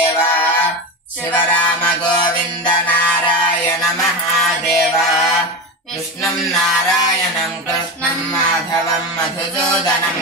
शिवराम गोविन्द नारायण महादेव विष्णुं नारायणं कृष्णं माधवं मधुसूदनं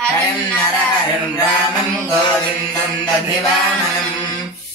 हरिं नरहरिं रामं गोविन्दं दधिवामनं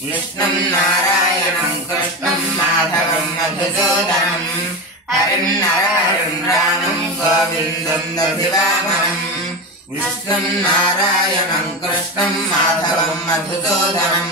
विष्णुं नारायणं कृष्णं माधवं मधुसूदनं हरिं नरहरिं रामं गोविन्दं दधिवामनं विष्णुं नारायणं कृष्णं माधवं मधुसूदनं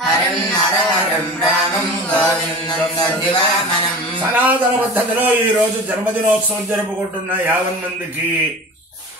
हरिं नरहरिं रामं गोविन्दं दधिवामनं। సనాతన పద్ధతిలో ఈ రోజు జన్మదినోత్సవం జరుపుకుంటున్న 50 మందికి,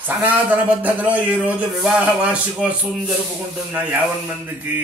సనాతన పద్ధతిలో ఈ రోజు వివాహ వార్షికోత్సవం జరుపుకుంటున్న 50 మందికి,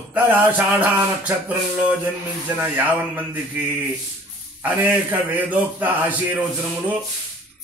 ఉత్తరాషాఢ నక్షత్రంలో జన్మించిన 50 మందికి అనేక వేదోక్త ఆశీర్వచనములు,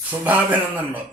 శుభాభినందనలు.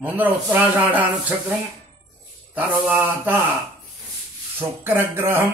ముందర ఉత్తరాషాఢ నక్షత్రం, తర్వాత శుక్రగ్రహం,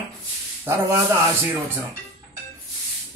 తర్వాత ఆశీర్వచనం.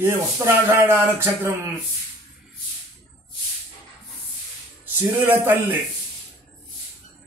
ఈ ఉత్తరాషాఢ నక్షత్రం సిరుల తల్లి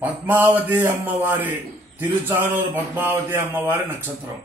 పద్మావతి అమ్మవారి, తిరుచానూరు పద్మావతి అమ్మవారి నక్షత్రం.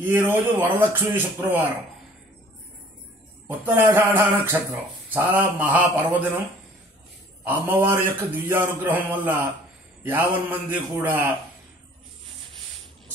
ఈరోజు వరలక్ష్మి శుక్రవారం, ఉత్తరాషాఢ నక్షత్రం చాలా మహాపర్వదినం. అమ్మవారి యొక్క దివ్యానుగ్రహం వల్ల 50 మంది కూడా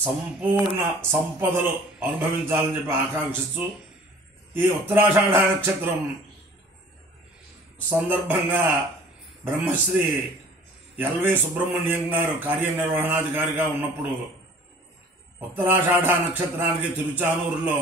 సంపూర్ణ సంపదలు అనుభవించాలని చెప్పి ఆకాంక్షిస్తూ, ఈ ఉత్తరాషాఢ నక్షత్రం సందర్భంగా బ్రహ్మశ్రీ ఎల్వి సుబ్రహ్మణ్యం గారు కార్యనిర్వహణాధికారిగా ఉన్నప్పుడు ఉత్తరాషాఢ నక్షత్రానికి తిరుచానూరులో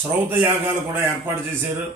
శ్రౌత యాగాలు కూడా ఏర్పాటు చేశారు.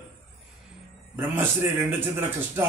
బ్రహ్మశ్రీ 2 చిత్ర కృష్ణ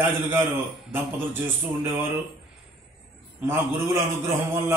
యాజులు గారు దంపతులు చేస్తూ ఉండేవారు. మా గురువుల అనుగ్రహం వల్ల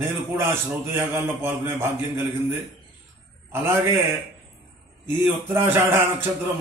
నేను కూడా శ్రౌత యాగాల్లో పాల్గొనే భాగ్యం కలిగింది. అలాగే ఈ ఉత్తరాషాఢ నక్షత్రం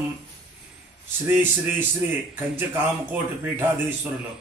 శ్రీ శ్రీ శ్రీ కంచి కామకోటి పీఠాధీశ్వరులు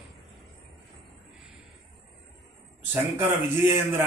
శంకర విజయేంద్ర,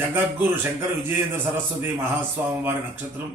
జగద్గురు శంకర విజయేంద్ర సరస్వతి మహాస్వామి వారి నక్షత్రం.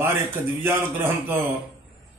వారి యొక్క దివ్యానుగ్రహంతో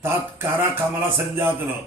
తాత్కర కమల సంజాతులు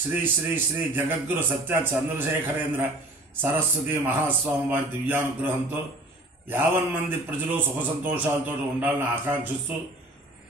శ్రీ శ్రీ శ్రీ జగద్గురు సత్య చంద్రశేఖరేంద్ర సరస్వతి మహాస్వామి వారి దివ్యానుగ్రహంతో 50 మంది ప్రజలు సుఖ సంతోషాలతో ఉండాలని ఆకాంక్షిస్తూ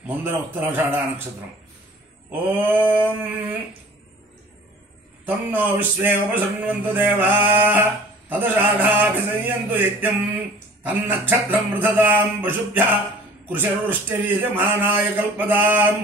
ముందర ఉత్తరాషాఢ నక్షత్రం. ఓం తన్నో విశ్వే ఉపశృణ్వంతు దేవా తదషాఢాభిసంయంతు యజ్ఞం తన్నక్షత్రం వృధదాం పశుభ్యః కృషిర్వృష్టిర్యజమానాయ కల్పదాం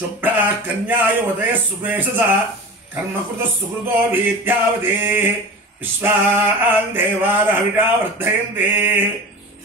శుభ్రా కన్యాయ ఉదయః సుపేషస కర్మకృతః సుకృతో వీర్యావతే విశ్వాన్ దేవారవిడా వర్ధయంతే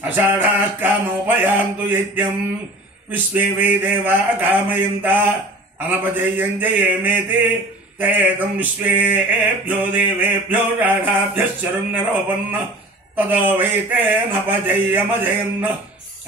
అషాఢా కామోపయాంతు యజ్ఞం విశ్వే వై దేవా కామయంత అనపజయం జయేమేతి తేదం విశ్వేభ్యో దేవేభ్యో షాఢాభ్యశ్చరున్నరోపన్న తదో వై తేనపజయ్యమజయన్న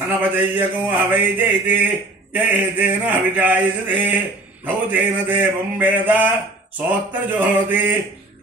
అనపజయ్యకో హవై జయతి జయేతేన హవిషాయసతే భౌతేన దేవం వేద సోత్రజోహోతి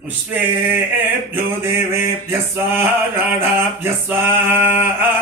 విశ్వేభ్యో దేవేభ్యః స్వాహా షాఢాభ్యః స్వాహా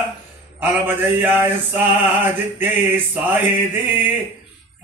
అనపజయ్యాయ స్వాహా చిత్యై స్వాహేతి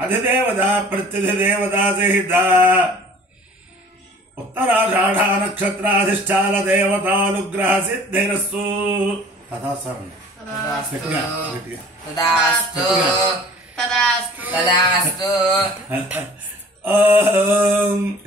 అధిదేవతా ప్రత్యధిదేవతా సహిత ఉత్తరాషాఢ నక్షత్రాధిష్టాన దేవతానుగ్రహ సిద్ధిరస్తు.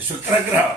శుక్రగ్రహం.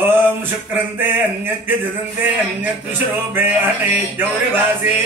ఓం శుక్రంతే అన్యత్య జదంతే అన్యత్ విశ్వరూపే అనే జౌరివాసి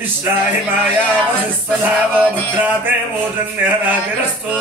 విశ్రాహిమాయావసిస్వధావో భద్రాతే మోజన్యహరాతిరస్తు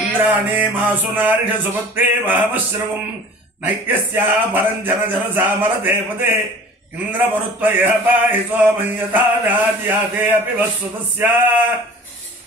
ఇంద్రాణి మాసు నారిష సుపత్తే మహమశ్రవం నైత్యస్యా పరం జన జన సామరతే పదే ఇంద్రమరుత్వయః పాహి సోమం యథా జాత్యాతే అపి వస్సుతస్య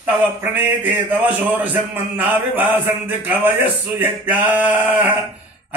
తవ ప్రణీతే తవ శోరశర్మన్నా విభాసంతి కవయస్సు యజ్ఞాః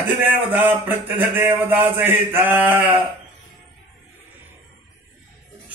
అధిదేవతా ప్రత్యధిదేవతా సహిత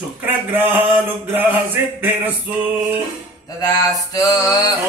శుక్రగ్రహానుగ్రహ సిద్ధిరస్తు. తదాస్తు.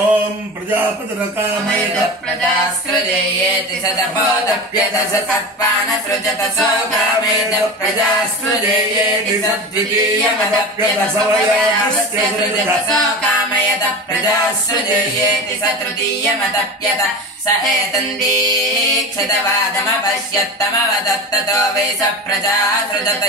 ఓం ప్రజాపతిరకామేత ప్రజాస్కృజయేతి సదభోదప్యత సత్పాన సృజత సోకామేత ప్రజాస్కృజయేతి సద్వితీయమదప్యత సవయాస్య సృజత సోకామయత प्रजासृजेयेति स तृतीयमतप्यत स एतन्दीक्षितवादमपश्यत्तमवदत्ततो वै स प्रजा सृजत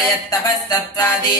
यत्तपस्तत्त्वादि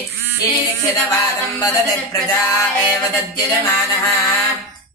ईक्षितवादम् वदति प्रजा एव तद्यजमानः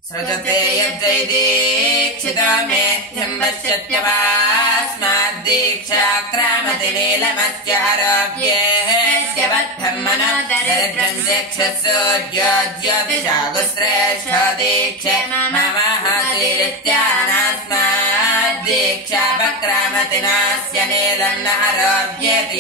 सृजते यद्वैदीक्षितमेध्यम् पश्यत्यवास्माद्दीक्षाक्रामति नीलमस्य आरोग्येस्य बद्धम् मनो दरिद्रम् चक्षुसूर्योज्योतिषागुश्रेष्ठो दीक्षे ममहतीरित्यानास्माद्दीक्षापक्रामति नास्य नीलम् न आरोग्येति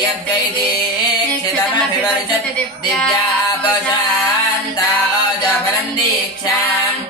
यद्वैदीक्षितमभिवर्षति दिव्यापशान्ता ओजोबलम् दीक्षाम्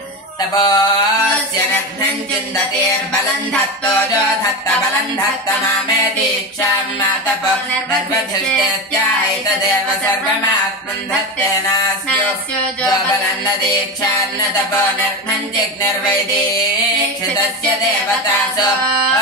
तपोस्य नग्नम् चिन्दतेर्बलम् धत्तोजो धत्त बलम् धत्त मामे दीक्षाम् मा तपो निर्वधिष्ठेत्याहैतदेव सर्वमात्मन् धत्तेनास्यो जो बलम् न दीक्षान्न तपो नग्नम् जिग्निर्वैदीक्षितस्य देवतासो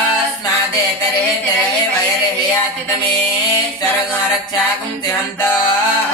अस्मादेतर्हि वैर्हि याति तमेश्वरो रक्षाकुम् तिहन्तोः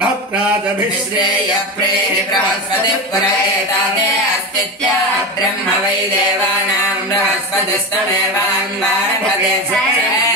भक्रादभिश्रेयप्रेहि बृहस्पतिः पुरयेताते अस्तित्या ब्रह्म वै देवानाम् बृहस्पतिस्तमेवान्वारभते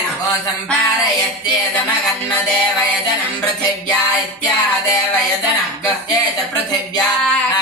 नमो सम्पारयत्येदमगन्मदेवयजनम् पृथिव्या इत्याह देवयजनग्रह्ये च पृथिव्या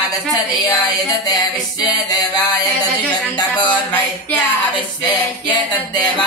आगच्छति यो यजते विश्वे देवाय दजुषन्तपूर्वैत्याह विश्वे एतद्देव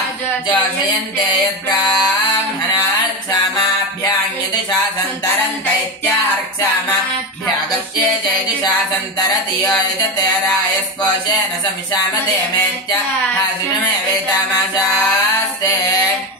जोषयन्ते यद्ब्राह्मणार्क्षामाभ्याम् यदिशा सन्तरन् दैत्यार्क्षामाभ्यागस्ये जयदिशा सन्तरति यो यजते रायस्पोषेण समिषामदेमेत्याहासिनमेवेतामाशास्ते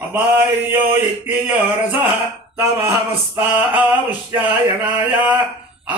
अमार्यो यज्ञयो रसः तमहमस्तामुष्यायनाय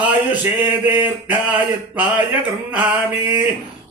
आयुषे दीर्घायत्वाय गृह्णामि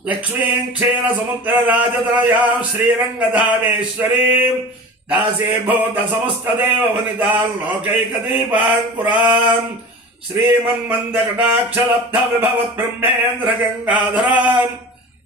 लक्ष्मीं क्षीरसमुद्रराजतनयां श्रीरङ्गधामेश्वरीं दासे भूत समस्तदेव वनितान् लोकैकदीपाङ्कुराम् श्रीमन्मन्दकटाक्षलब्ध विभवत् ब्रह्मेन्द्र गङ्गाधराम्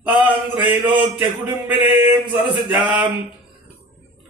तान् त्रैलोक्य कुटुम्बिनीं सरसिजाम्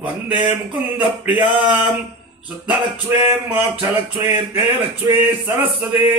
वन्दे मुकुन्द प्रियाम् शुद्धलक्ष्मीर्मोक्षलक्ष्मीर्जयलक्ष्मीः सरस्वती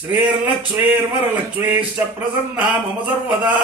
श्रीर्लक्ष्मीर्वरलक्ष्मीश्च प्रसन्ना मम सर्वदा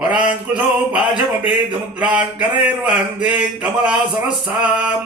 वराङ्कुशौ पाशमभेदमुद्राङ्करैर्वहन्ते कमलासनस्साम्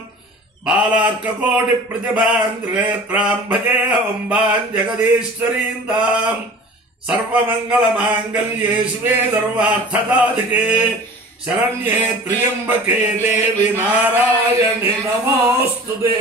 बालार्ककोटिप्रतिभाम् त्रिनेत्राम् भजेऽहमम्बाम् जगदीश्वरीम् ताम् सर्वमङ्गलमाङ्गल्ये शिवे सर्वार्थसाधिके शरण्ये त्र्यम्बके देवि नारायणि नमोऽस्तुते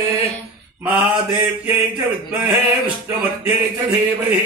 महादेव्यै च विद्महे विष्णुपत्यै च धीमहि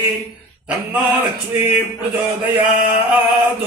तन्नो लक्ष्मी प्रचोदयात्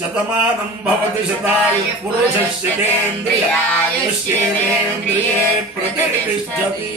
शतमानं भवति शतायुः पुरुषः शतेन्द्रिये प्रतिष्ठति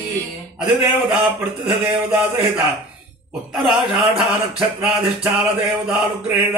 अधिदेवता प्रतिदेवता सहित उत्तराषाढा नक्षत्राधिष्ठान देवतानुग्रहेण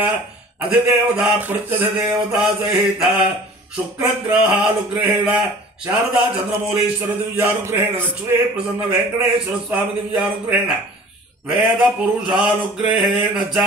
अधिदेवता प्रत्यधिदेवता सहित शुक्रग्रहानुग्रहेण शारदा चंद्रमौलीश्वर दिव्यानुग्रहेण लक्ष्मी प्रसन्न वेंकटेश्वर स्वामी दिव्यानुग्रहेण वेद पुरुषानुग्रहेण च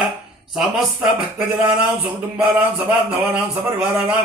समस्त भक्तजनानां सुकुटुम्बानां सबान्धवानां सपरिवाराणां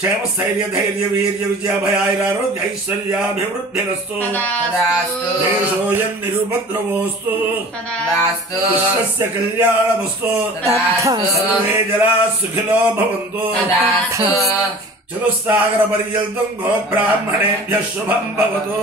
क्षेम स्थैर्य धैर्य वीर्य विजयाभयारोग्य ऐश्वर्याभिवृद्धिरस्तु देशोऽयं निरुपद्रवोऽस्तु विश्वस्य कल्याणमस्तु सर्वे जनाः सुखिनो भवन्तु चतुस्सागर पर्यन्तं गोब्राह्मणेभ्यः शुभं भवतु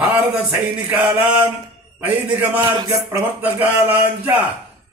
भारत सैनिकानां वैदिक मार्ग प्रवर्तकानां च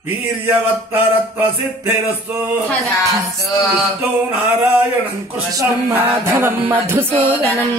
वीर्यवत्तरत्व सिद्धिरस्तु विष्णु नारायणं कृष्णं माधवं मधुसूदनं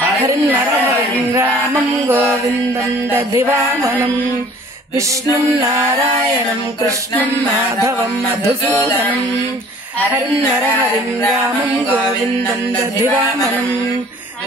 हरिं नरहरिं रामं गोविन्दं दधिवामनं विष्णुं नारायणं कृष्णं माधवं मधुसूदनं हरिं नरहरिं रामं गोविन्दं दधिवामनं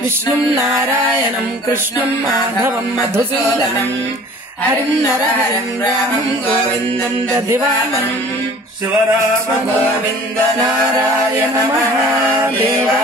विष्णुं नारायणं कृष्णं माधवं मधुसूदनं हरिं नरहरिं रामं गोविन्दं दधिवामनं शिवराम गोविन्द नारायण महादेवा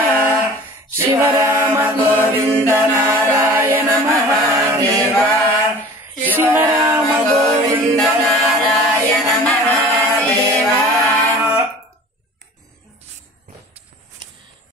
शिवराम गोविन्द नारायण